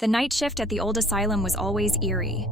The night shift at the old asylum was always eerie.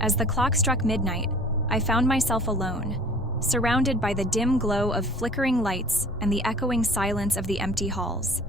As the clock struck midnight, I found myself alone, surrounded by the dim glow of flickering lights and the echoing silence of the empty halls.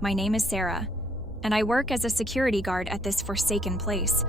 My name is Sarah, and I work as a security guard at this forsaken place.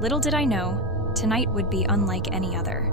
Little did I know, tonight would be unlike any other.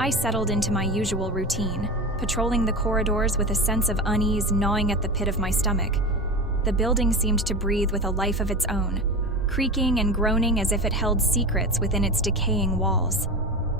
I settled into my usual routine, patrolling the corridors with a sense of unease gnawing at the pit of my stomach. The building seemed to breathe with a life of its own, creaking and groaning as if it held secrets within its decaying walls.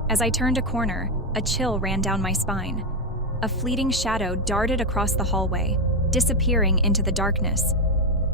As I turned a corner, a chill ran down my spine. A fleeting shadow darted across the hallway, disappearing into the darkness.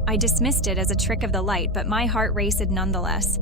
I dismissed it as a trick of the light, but my heart raced nonetheless.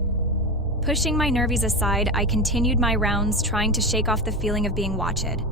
Pushing my nervies aside, I continued my rounds, trying to shake off the feeling of being watched.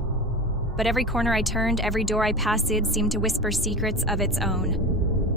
But every corner I turned, every door I passed seemed to whisper secrets of its own.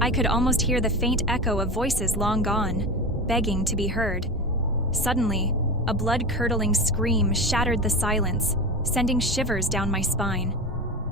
I could almost hear the faint echo of voices long gone, begging to be heard. Suddenly, a blood-curdling scream shattered the silence, sending shivers down my spine.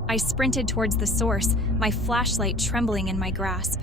I sprinted towards the source, my flashlight trembling in my grasp.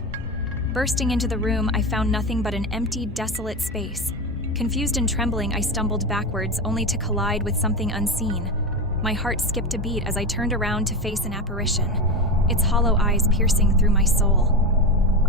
Bursting into the room, I found nothing but an empty, desolate space. Confused and trembling, I stumbled backwards, only to collide with something unseen. My heart skipped a beat as I turned around to face an apparition, its hollow eyes piercing through my soul.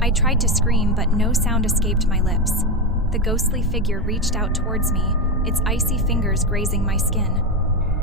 I tried to scream, but no sound escaped my lips. The ghostly figure reached out towards me, its icy fingers grazing my skin.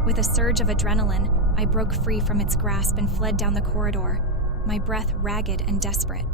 With a surge of adrenaline, I broke free from its grasp and fled down the corridor, my breath ragged and desperate.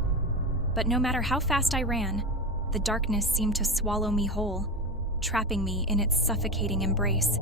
But no matter how fast I ran, the darkness seemed to swallow me whole, trapping me in its suffocating embrace.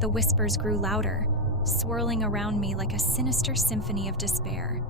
The whispers grew louder, swirling around me like a sinister symphony of despair.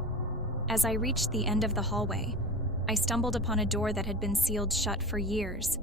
As I reached the end of the hallway, I stumbled upon a door that had been sealed shut for years.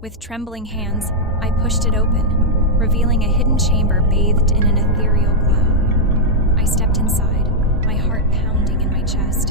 With trembling hands, I pushed it open, revealing a hidden chamber bathed in an ethereal glow. I stepped inside, my heart pounding in my chest.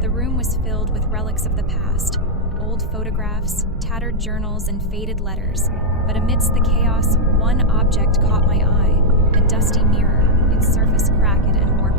The room was filled with relics of the past, old photographs, tattered journals, and faded letters. But amidst the chaos, one object caught my eye, a dusty mirror, its surface cracked and warped.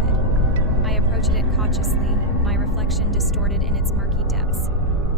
I approached it cautiously, my reflection distorted in its murky depths.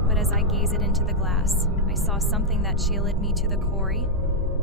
But as I gazed into the glass, I saw something that chilled me to the core.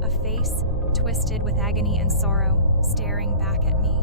A face, twisted with agony and sorrow, staring back at me.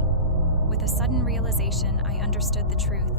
With a sudden realization, I understood the truth.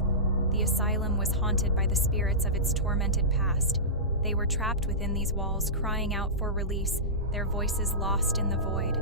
The asylum was haunted by the spirits of its tormented past. They were trapped within these walls, crying out for release, their voices lost in the void.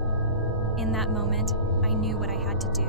In that moment, I knew what I had to do.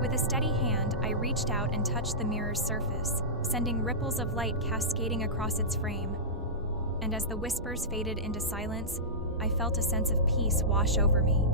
With a steady hand, I reached out and touched the mirror's surface, sending ripples of light cascading across its frame. And as the whispers faded into silence, I felt a sense of peace wash over me.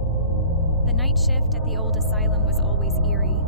The night shift at the old asylum was always eerie,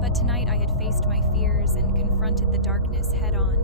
but tonight I had faced my fears and confronted the darkness head-on.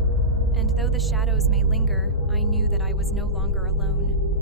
And though the shadows may linger, I knew that I was no longer alone.